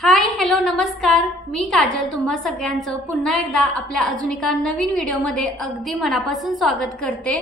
Hi hello नमस्कार, मी काजल तुम्हा सगळ्यांचं पुन्हा एकदा आपल्या अजून एका नवीन व्हिडिओमध्ये अगदी मनापासून स्वागत करते।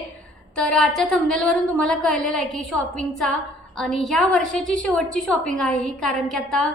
तर आजच्या थंबनेलवरून तुम्हाला कळलेलं आहे की शॉपिंगचा आणि ह्या वर्षाची शेवटची शॉपिंग आहे, कारण की आता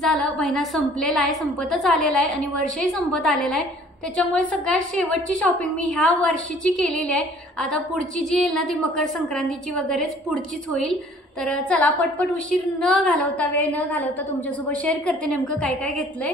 झालं महिना संपलेला आहे, संपतच आलेला आहे आणि वर्षही संपत आलेला आहे। त्याच्यामुळे सगळ्यात शेवटची शॉपिंग मी ह्या वर्षीची केलेली आहे। आता पुढची जी येईल ना ती मकर संक्रांतीची वगैरेच पुढचीच होईल। तर चला पटपट उशीर न घालवता वेळ न घालवता तुमच्यासोबत शेअर करते नेमकं काय काय घेतलंय।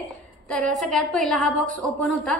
तर सगळ्यात पहिला हा बॉक्स ओपन होता,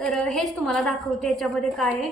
तर हेच तुम्हाला दाखवते याच्यामध्ये काय आहे।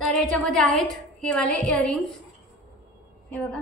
तर याच्यामध्ये आहेत हे वाले इयरिंग्स, हे बघा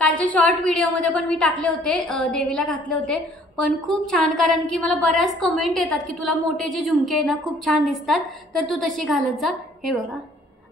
कालच्या शॉर्ट व्हिडिओमध्ये पण मी टाकले होते, देवीला घातले होते, पण खूप छान, कारण की मला बऱ्याच कमेंट येतात की तुला मोठे जे झुमके ना खूप छान दिसतात, तर तू तशी घालत जा। हे बघा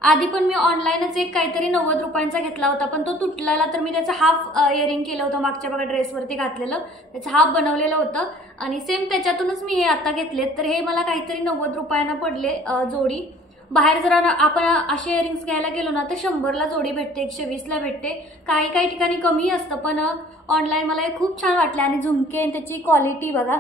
आधी पण मी ऑनलाईनच एक काहीतरी 90 रुपयांचा घेतला होता, पण तो तुटलेला, तर मी त्याचं हाफ इयरिंग केलं होतं, मागच्या बघा ड्रेसवरती घातलेलं त्याचं हाफ बनवलेलं होतं आणि सेम त्याच्यातूनच मी हे आता घेतलेत। तर हे मला काहीतरी 90 रुपयांना पडले जोडी। बाहेर जर आपण असे इयरिंग्स घ्यायला गेलो ना तर 100ला जोडी भेटते, 120ला भेटते, काही ठिकाणी कमी असतं, पण ऑनलाईन मला हे खूप छान वाटले। आणि झुमके आणि त्याची क्वालिटी बघा,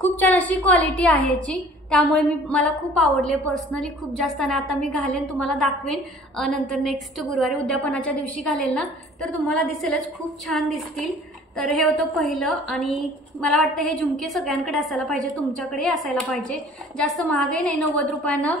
खूप छान अशी क्वालिटी आहे याची, त्यामुळे मला खूप आवडले पर्सनली खूप जास्त। आणि आता मी घालेन, तुम्हाला दाखवेन नंतर नेक्स्ट गुरुवारी उद्यापनाच्या दिवशी घालेल ना तर तुम्हाला दिसेलच, खूप छान दिसतील। तर हे होतं पहिलं, आणि मला वाटतं हे झुमके सगळ्यांकडे असायला पाहिजे, तुमच्याकडे असायला पाहिजे। जास्त महागही नाही, 90 रुपयांना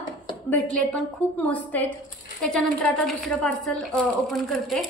भेटलेत, पण खूप मस्त आहेत। त्याच्यानंतर आता दुसरं पार्सल ओपन करते।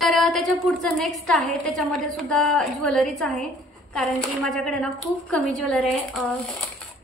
तर त्याच्या पुढचं नेक्स्ट आहे, त्याच्यामध्ये सुद्धा ज्वेलरीच आहे, कारण की माझ्याकडे ना खूप कमी ज्वेलरी आहे।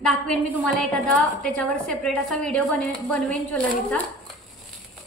दाखवेन मी तुम्हाला एखादा त्याच्यावर सेपरेट असा व्हिडिओ बनवेन ज्वेलरीचा।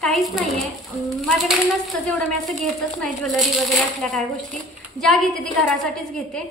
काहीच नाही आहे माझ्याकडे, नसतं तेवढं, मी असं घेतच नाही ज्वेलरी वगैरे असल्या काय गोष्टी, ज्या घेते ती घरासाठीच घेते।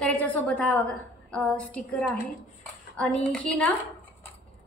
तर याच्यासोबत हा बघा स्टिकर आहे, आणि ही ना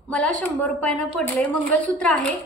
मला 100 रुपयांना पडले, मंगळसूत्र आहे।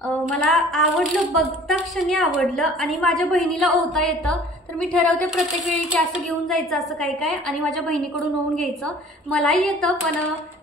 मला आवडलं, बघता क्षणी आवडलं, आणि माझ्या बहिणीला ओवता येतं, तर मी ठरवते प्रत्येक वेळी की असं घेऊन जायचं असं काय आणि माझ्या बहिणीकडून ओवून घ्यायचं। मलाही येतं, पण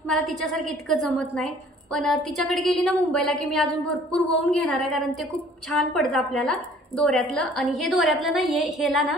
मला तिच्यासारखं इतकं जमत नाही, पण तिच्याकडे गेली ना मुंबईला की मी अजून भरपूर ओवून घेणार आहे, कारण ते खूप छान पडतं आपल्याला दोऱ्यातलं। आणि हे दोऱ्यातलं नाही आहे, हेला ना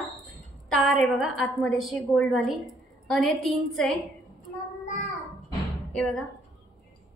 तार आहे बघा आतमध्ये अशी गोल्डवाली, आणि 3च आहे, हे बघा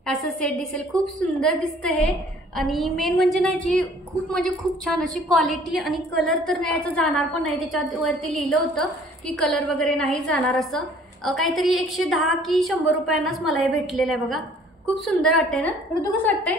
असं सेट दिसेल, खूप सुंदर दिसतं हे। आणि मेन म्हणजे ना याची खूप छान अशी क्वालिटी, आणि कलर तर नाही याचा जाणार पण नाही, त्याच्यावरती लिहिलं होतं की कलर वगैरे नाही जाणार असं। काहीतरी 110 की 100 रुपयांनाच मला हे भेटलेलं आहे बघा, खूप सुंदर वाटतंय ना, ऋतू कसं वाटतंय?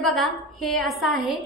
बघा हे असं आहे,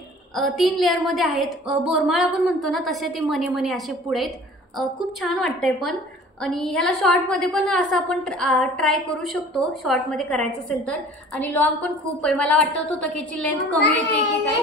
3 लेअरमध्ये आहेत, बोरमाळ आपण म्हणतो ना तसे ते मणे असे पुढे आहेत, खूप छान वाटतंय पण। आणि ह्याला शॉर्टमध्ये पण असं आपण ट्राय करू शकतो, शॉर्टमध्ये करायचं असेल तर। आणि लॉंग पण खूप आहे, मला वाटत होतं की याची लेंथ कमी येते की काय।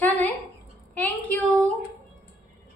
छान आहे, थँक्यू।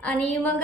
आणि मग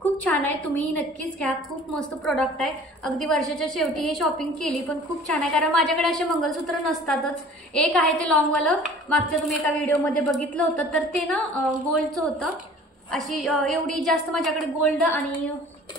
खूप छान आहे, तुम्ही नक्कीच घ्या, खूप मस्त प्रोडक्ट आहे। अगदी वर्षाच्या शेवटी हे शॉपिंग केली, पण खूप छान आहे, कारण माझ्याकडे असे मंगळसूत्र नसतातच। एक आहे ते लॉंगवालं, मागचं तुम्ही एका व्हिडिओमध्ये बघितलं होतं, तर ते ना गोल्डचं होतं। अशी एवढी जास्त माझ्याकडे गोल्ड आणि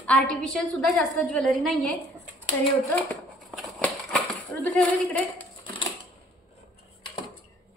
आर्टिफिशियल सुद्धा जास्त ज्वेलरी नाही आहे। तर हे होतं, ऋतू ठेवलं तिकडे।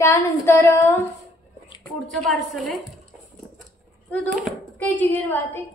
त्यानंतर पुढचं पार्सल आहे, ऋतू कायची घेर वाहते,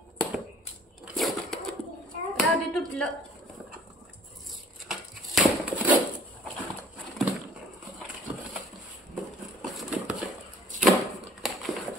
राहू तुटलं।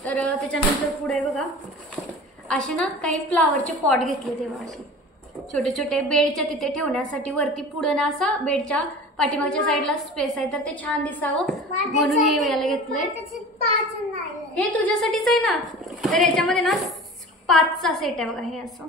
तर त्याच्यानंतर पुढे बघा असे ना काही फ्लावरचे पॉट घेतले, तेव्हा असे छोटे छोटे बेडच्या तिथे ठेवण्यासाठी, वरती पुढे ना असा बेडच्या पाठीमागच्या साईडला स्पेस आहे, तर ते छान दिसावं म्हणून हे वेळेला घेतलंय। हे तुझ्यासाठीच आहे ना, तर याच्यामध्ये ना 5चा सेट आहे बघा, हे असं,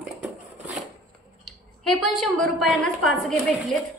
हे पण 100 रुपयांनाच 5 भेटलेत।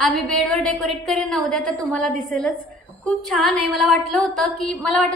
आम्ही बेडवर डेकोरेट करेन ना उद्या, तर तुम्हाला दिसेलच, खूप छान आहे। मला वाटत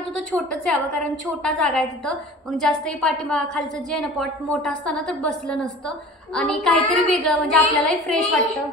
होतं छोटंच यावं, कारण छोटा जागा आहे तिथं, मग जास्तही खालचं जे आहे ना पॉट मोठा असताना तर बसलं नसतं, आणि काहीतरी वेगळं म्हणजे आपल्यालाही फ्रेश वाटतं।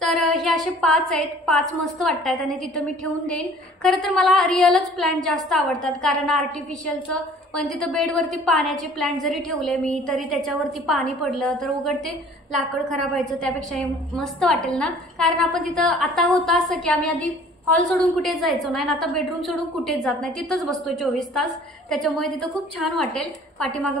तर हे असे 5 आहेत, 5 मस्त वाटतात आणि तिथं मी ठेवून देईन. खरं तर मला रिअलच प्लांट जास्त आवडतात, कारण आर्टिफिशियलचं पण तिथं बेडवरती पाण्याचे प्लांट जरी ठेवले मी तरी त्याच्यावरती पाणी पडलं तर उघड ते लाकड खराब व्हायचं, त्यापेक्षा हे मस्त वाटेल ना. कारण आपण तिथं आता होतं असं की आम्ही आधी हॉल सोडून कुठेच जायचो नाही, आता बेडरूम सोडून कुठेच जात नाही, तिथंच बसतो 24 तास. त्याच्यामुळे तिथं खूप छान वाटेल. पाठीमागं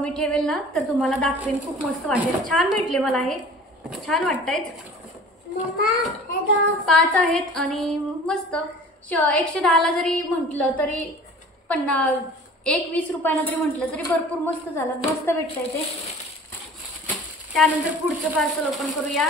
मी ठेवेल ना तर तुम्हाला दाखवेन, खूप मस्त वाटेल. छान भेटले मला, हे छान वाटतायत. 5 आहेत आणि मस्त 110ला जरी म्हटलं तरी 20 रुपयानं जरी म्हटलं तरी भरपूर मस्त झालं, मस्त भेटतंय ते. त्यानंतर पुढचं पार्सल ओपन करूया.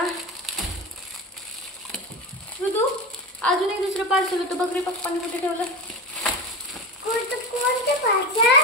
तू अजून एक दुसरं पार्सल होतं बघ रे, पप्पांनी कुठे ठेवलं?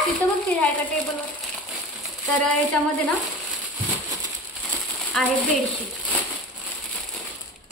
तिथं बघ ते आहे का टेबलवर. तर याच्यामध्ये ना आहे बेडशीट,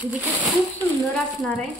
जी की खूप सुंदर असणार आहे.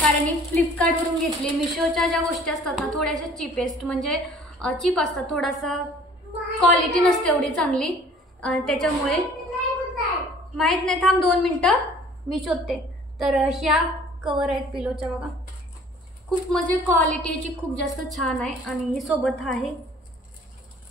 कारण मी फ्लिपकार्टवरून घेतली. मिशोच्या ज्या गोष्टी असतात ना थोड्याशा चीपेस्ट म्हणजे चीप असतात, थोडासा क्वालिटी नसते एवढी चांगली, त्याच्यामुळे माहीत नाही. थांब 2 मिनटं मी शोधते. तर ह्या कवर आहेत पिलोच्या बघा, खूप म्हणजे क्वालिटीची खूप जास्त छान आहे. आणि ही सोबत आहे,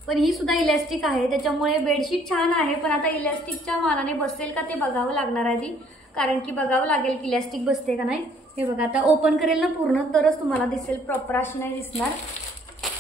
पण ही सुद्धा इलॅस्टिक आहे, त्याच्यामुळे बेडशीट छान आहे. पण आता इलॅस्टिकच्या मानाने बसेल का ते बघावं लागणार आधी, कारण की बघावं लागेल की इलॅस्टिक बसते का नाही. हे बघा आता ओपन करेल ना पूर्ण तरच तुम्हाला दिसेल, प्रॉपर अशी नाही दिसणार.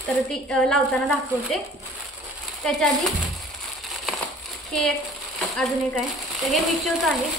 तर ती लावताना दाखवते. त्याच्या आधी हे अजून एक आहे, तर हे मिशोचं आहे.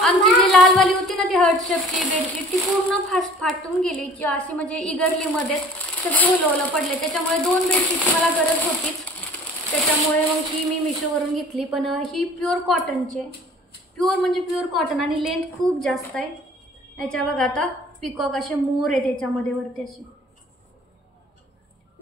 आमची जी लालवाली होती ना ती हार्ट शेपची बेडशीट, ती पूर्ण फाटून गेली, अशी म्हणजे इगरली मध्ये सगळं ओलं पडले. त्याच्यामुळे 2 बेडशीटची मला गरज होतीच, त्याच्यामुळे मग ही मी मिशोवरून घेतली. पण ही प्युअर कॉटनचे, प्युअर म्हणजे प्युअर कॉटन आणि लेंथ खूप जास्त आहे. याच्या बघा आता पिकॉक असे मोर आहे त्याच्यामध्ये वरती अशी,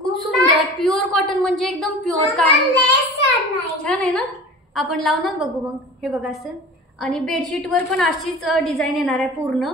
खूप सुंदर. प्युअर कॉटन म्हणजे एकदम प्युअर काम, छान आहे ना. आपण लावूनच बघू मग. हे बघा असं, आणि बेडशीटवर पण अशीच डिझाईन येणार आहे पूर्ण.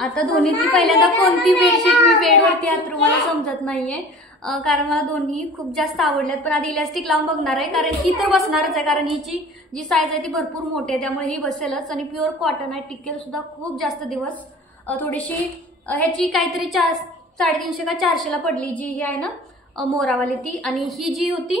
आता दोन्हीतली पहिल्यांदा कोणती बेडशीट मी बेडवरती हातरू मला समजत नाहीये, कारण मला दोन्ही खूप जास्त आवडल्यात. पण आधी इलॅस्टिक लावून बघणार आहे, कारण ही तर बसणारच आहे, कारण हिची जी साईज आहे ती भरपूर मोठी आहे, त्यामुळे ही बसेलच. आणि प्युअर कॉटन आहे, टिकेल सुद्धा खूप जास्त दिवस. थोडीशी ह्याची काहीतरी 350 का 400ला पडली जी ही आहे ना मोरावाली ती. आणि ही जी होती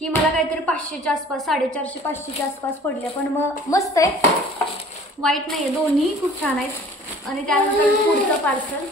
ही मला काहीतरी 500च्या आसपास, 450 500च्या आसपास पडल्या. पण मग मस्त आहे, वाईट नाही आहे, दोन्ही खूप छान आहेत. आणि त्यानंतर पुढचं पार्सल.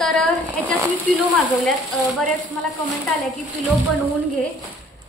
तर ह्याच्यात मी पिलो मागवल्यात. बऱ्याच मला कमेंट आल्या की पिलो बनवून घे,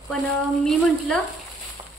पण मी म्हटलं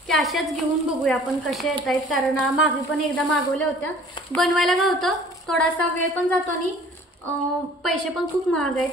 की अशाच घेऊन बघूया आपण कशा येत आहेत. कारण मागे पण एकदा मागवल्या होत्या, बनवायला नव्हतं, थोडासा वेळ पण जातो आणि पैसे पण खूप महाग आहेत.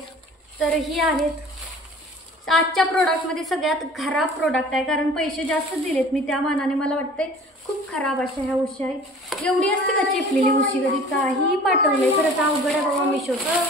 तर ही आहेत आजच्या प्रोडक्टमध्ये सगळ्यात खराब प्रोडक्ट आहे, कारण पैसे जास्त दिलेत मी त्या मानाने. मला वाटतंय खूप खराब अशा ह्या उशी आहेत. एवढी असते का चिपलेली उशी, कधी काही पाठवलंय. खरंच अवघड आहे बाबा मिशोचं,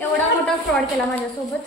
एवढा मोठा फ्रॉड केला माझ्यासोबत.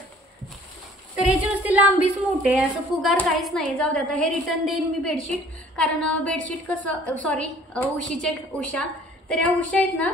तर ह्याची नुसती लांबीच मोठे आहे, असं फुगार काहीच नाही. जाऊ दे आता, हे रिटर्न देईन मी बेडशीट. कारण बेडशीट कसं उशीचे उशा, तर या उशा आहेत ना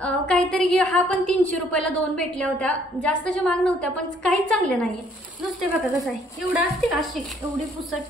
काहीतरी हा पण 300 रुपयाला 2 भेटल्या होत्या, जास्तच्या महाग नव्हत्या, पण काही चांगल्या नाही. नुसते बघा कसं आहे, एवढं असते का अशी एवढी पुसट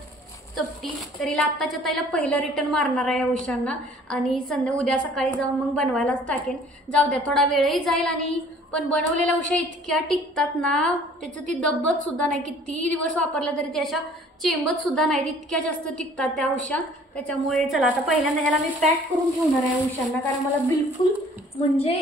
चपटी. तरी आत्ताच्या ताईला पहिलं रिटर्न मारणार आहे या उशांना, आणि उद्या सकाळी जाऊन मग बनवायलाच टाकेन. जाऊ द्या, थोडा वेळही जाईल. आणि पण बनवलेल्या उशा इतक्या टिकतात ना, त्याचं ती दब्बत सुद्धा नाही, किती दिवस वापरल्या तरी ते अशा चेंबत सुद्धा नाही, इतक्या जास्त टिकतात त्या उशा. त्याच्यामुळे चला आता पहिल्यांदा ह्याला मी पॅक करून ठेवणार आहे उशांना, कारण मला बिलकुल म्हणजे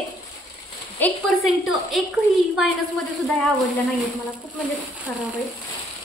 1% एकही मायनसमध्ये सुद्धा ह्या आवडल्या नाही आहेत मला. खूप म्हणजे खराब आहे.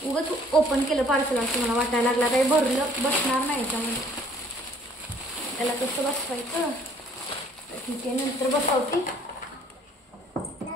उगाच ओपन केलं पार्सल असं मला वाटायला लागला, काही भरलं बसणार नाही याच्यामध्ये. त्याला कसं बसवायचं, ठीक आहे नंतर बसवते.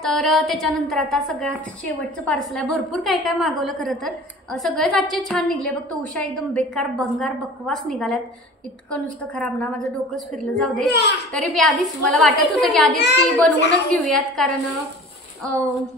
तर त्याच्यानंतर आता सगळ्यात शेवटचं पार्सल आहे. भरपूर काय काय मागवलं खरं तर, सगळेच आजचे छान निघले, फक्त उषा एकदम बेकार भंगार बकवास निघाल्यात. इतकं नुसतं खराब ना, माझं डोकंच फिरलं. जाऊ दे, तरी मी आधीच मला वाटत होतं की आधीच ती बनवूनच घेऊयात, कारण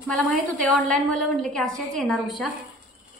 मला माहित होते ऑनलाईन मला म्हटलं की अशाच येणार उषा.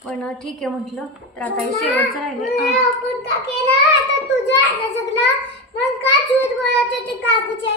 पण ठीक आहे म्हटलं. तर आता हे शेवटचं राहिले.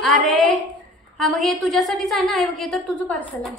अरे हा मग हे तुझ्यासाठीच आहे ना, हे तर तुझं पार्सल आहे.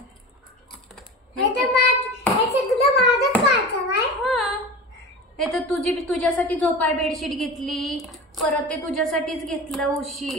हे तर तुझ्यासाठी झोपाय बेडशीट घेतली, परत ते तुझ्यासाठीच घेतलं उशी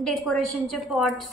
डेकोरेशनचे पॉट्स.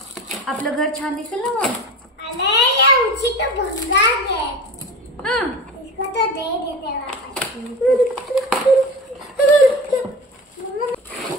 आपलं घर छान दिसेल ना मग.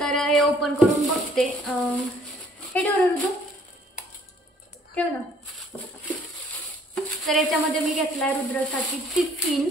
तर हे ओपन करून बघते. हे ठेव ना. तर याच्यामध्ये मी घेतलाय रुद्रसाठी टिफिन,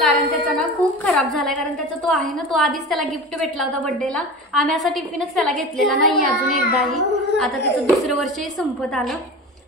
कारण त्याचा ना खूप खराब झालाय. कारण त्याचा तो आहे ना, तो आधीच त्याला गिफ्ट भेटला होता बर्थडेला. आम्ही असा टिफिनच त्याला घेतलेला नाही अजून एकदाही. आता त्याचं दुसरं वर्षही संपत आलं.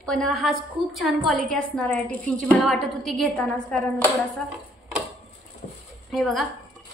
पण हाच खूप छान क्वालिटी असणार आहे टिफिनची, मला वाटत होती घेतानाच. कारण थोडासा हे बघा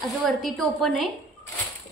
असं वरती टोपण आहे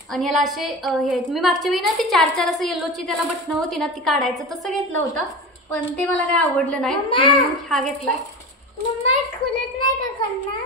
आणि याला असे हे. मी मागच्या वेळी ना ती 4 असं येल्लोची त्याला बटणं होती ना, ती काढायचं तसं घेतलं होतं, पण ते मला काय आवडलं नाही म्हणून हा घेतलाय.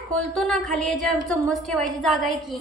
खोलतो ना, खाली याच्या चम्मच ठेवायची जागा आहे की.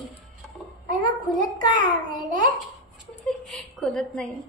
खोलत नाही.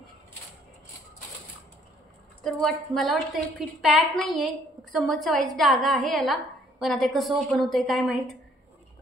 तर मला वाटतं फिट पॅक नाहीये, चम्मच ठेवायची जागा आहे याला. पण आता कसं ओपन होतंय काय माहित.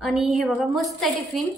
आणि हे बघा मस्त आहे टिफिन.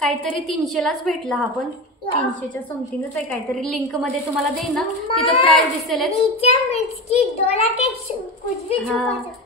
काहीतरी 300लाच भेटला हा, पण 300च्या समथिंगच आहे काहीतरी. लिंक मध्ये तुम्हाला देईन ना, तिथं प्राइस दिसेल.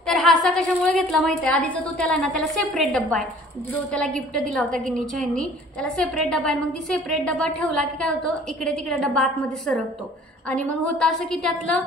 तर हासा कशामुळे घेतला माहिती आहे, आधीचा तो त्याला सेपरेट डब्बा आहे, जो त्याला गिफ्ट दिला होता गिनीच्या ह्यांनी, त्याला सेपरेट डब्बा आहे. मग ती सेपरेट डब्बा ठेवला की काय होतं, इकडे तिकडे डब्बा आतमध्ये सरकतो. आणि मग होतं असं की त्यातलं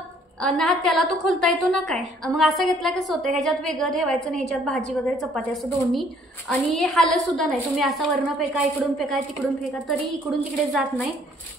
ना त्याला तो खोलता येतो ना काय. मग असं घेतला कसं होतं, ह्याच्यात वेगळं ठेवायचं आणि ह्याच्यात भाजी वगैरे चपाती असं दोन्ही. आणि हे हालत सुद्धा नाही, तुम्ही असा वरनं फेका, इकडून फेका, तिकडून फेका, तरी इकडून तिकडे जात नाही.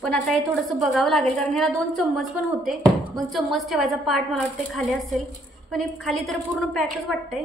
पण आता हे थोडंसं बघावं लागेल, कारण ह्याला 2 चम्मच पण होते. मग चम्मच ठेवायचा पार्ट मला वाटते खाली असेल, पण हे खाली तर पूर्ण पॅकच वाटतंय.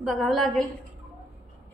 बघावं लागेल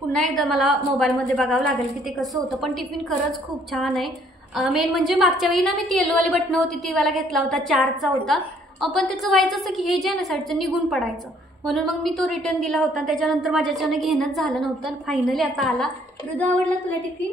पुन्हा एकदा, मला मोबाईलमध्ये बघावं लागेल की ते कसं होतं. पण टिफिन खरंच खूप छान आहे. मेन म्हणजे मागच्या वेळी ना मी ती येलोवाली बटणं होती ती वाला घेतला होता, 4चा होता. पण त्याचं व्हायचं असं की हे जे आहे ना साईडचं निघून पडायचं, म्हणून मग मी तो रिटर्न दिला होता. त्याच्यानंतर माझ्याच्यानं घेणंच झालं नव्हतं. फायनली आता आला. हृदय आवडला तुला टिफिन?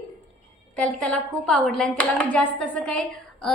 त्याला खूप आवडला आणि त्याला मी जास्त असं काही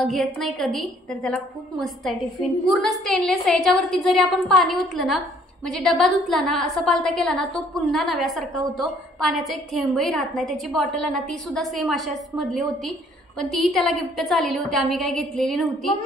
घेत नाही कधी, तर त्याला खूप मस्त आहे टिफिन. पूर्ण स्टेनलेस आहे. याच्यावरती जरी आपण पाणी ओतलं ना, म्हणजे डबा धुतला ना, असा पालता केला ना, तो पुन्हा नव्यासारखा होतो. पाण्याचा एक थेंबही राहत नाही. त्याची बॉटल आहे ना, ती सुद्धा सेम अशाच मधली होती, पण ती त्याला गिफ्टच आलेली होती, आम्ही काही घेतलेली नव्हती. खूप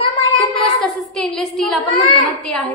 मस्त असं स्टेनलेस स्टील आपण म्हणतो ना ते आहे.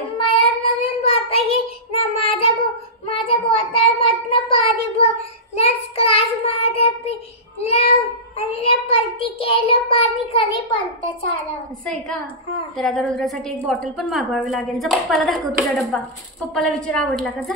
असं आहे का? तर आता रुद्रासाठी एक बॉटल पण मागवावी लागेल. जा पप्पाला दाखव तुझा डब्बा, पप्पाला विचार आवडला का. जा.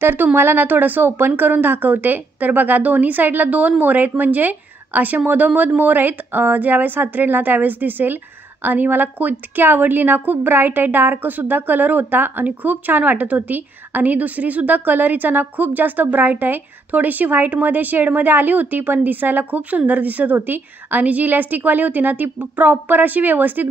तर तुम्हाला ना थोडंसं ओपन करून दाखवते. तर बघा दोन्ही साईडला 2 मोर आहेत, म्हणजे असे मधोमध मोर आहेत. ज्यावेळेस हातरेल ना त्यावेळेस दिसेल. आणि मला इतकी आवडली ना, खूप ब्राईट आहे, डार्कसुद्धा कलर होता आणि खूप छान वाटत होती. आणि दुसरीसुद्धा कलर हिचा ना खूप जास्त ब्राईट आहे, थोडीशी व्हाईटमध्ये शेडमध्ये आली होती, पण दिसायला खूप सुंदर दिसत होती. आणि जी इलॅस्टिकवाली होती ना ती प्रॉपर अशी व्यवस्थित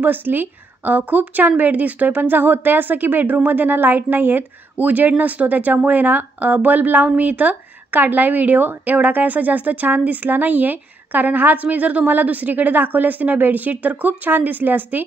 बसली. खूप छान बेड दिसतोय. पण होतंय असं की बेडरूममध्ये ना लाईट नाही आहेत, उजेड नसतो, त्याच्यामुळे ना बल्ब लावून मी इथं काढलाय व्हिडिओ. एवढा काय असं जास्त छान दिसला नाही आहे, कारण हाच मी जर तुम्हाला दुसरीकडे दाखवली असती ना बेडशीट, तर खूप छान दिसली असती.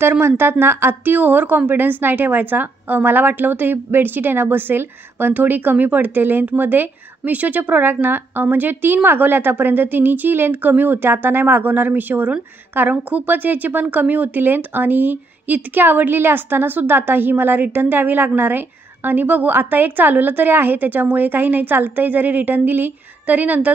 तर म्हणतात ना अति ओव्हर कॉन्फिडन्स नाही ठेवायचा. मला वाटलं होतं ही बेडशीट आहे ना बसेल, पण थोडी कमी पडते लेंथमध्ये. मिशोचे प्रोडक्ट ना म्हणजे 3 मागवले आतापर्यंत, तिन्हीची लेंथ कमी होते. आता नाही मागवणार मिशोवरून, कारण खूपच ह्याची पण कमी होती लेंथ. आणि इतकी आवडलेली असताना सुद्धा आता ही मला रिटर्न द्यावी लागणार आहे. आणि बघू आता एक चालवलं तरी आहे, त्याच्यामुळे काही नाही, चालतंय. जरी रिटर्न दिली तरी नंतर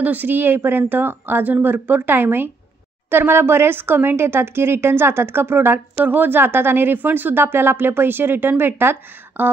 दुसरी येईपर्यंत अजून भरपूर टाईम आहे. तर मला बरेच कमेंट येतात की रिटर्न जातात का प्रोडक्ट, तर हो जातात. आणि रिफंडसुद्धा आपल्याला आपले पैसे रिटर्न भेटतात.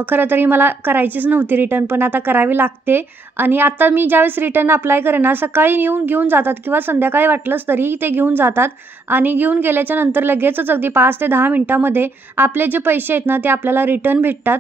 खरं तरी मला करायचीच नव्हती रिटर्न, पण आता करावी लागते. आणि आता मी ज्यावेळेस रिटर्न अप्लाय करेन ना, सकाळी घेऊन जातात किंवा संध्याकाळी वाटलंच तरी ते घेऊन जातात. आणि घेऊन गेल्याच्या नंतर लगेचच अगदी 5 ते 10 मिनिटामध्ये आपले जे पैसे आहेत ना ते आपल्याला रिटर्न भेटतात.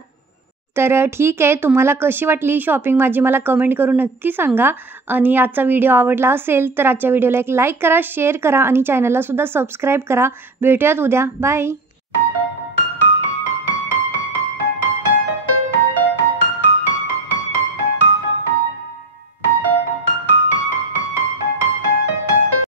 तर ठीक आहे, तुम्हाला कशी वाटली ही शॉपिंग माझी मला कमेंट करून नक्की सांगा. आणि आजचा व्हिडिओ आवडला असेल तर आजच्या व्हिडिओला एक लाईक करा, शेअर करा आणि चॅनलला सुद्धा सबस्क्राईब करा. भेटूयात उद्या. बाय.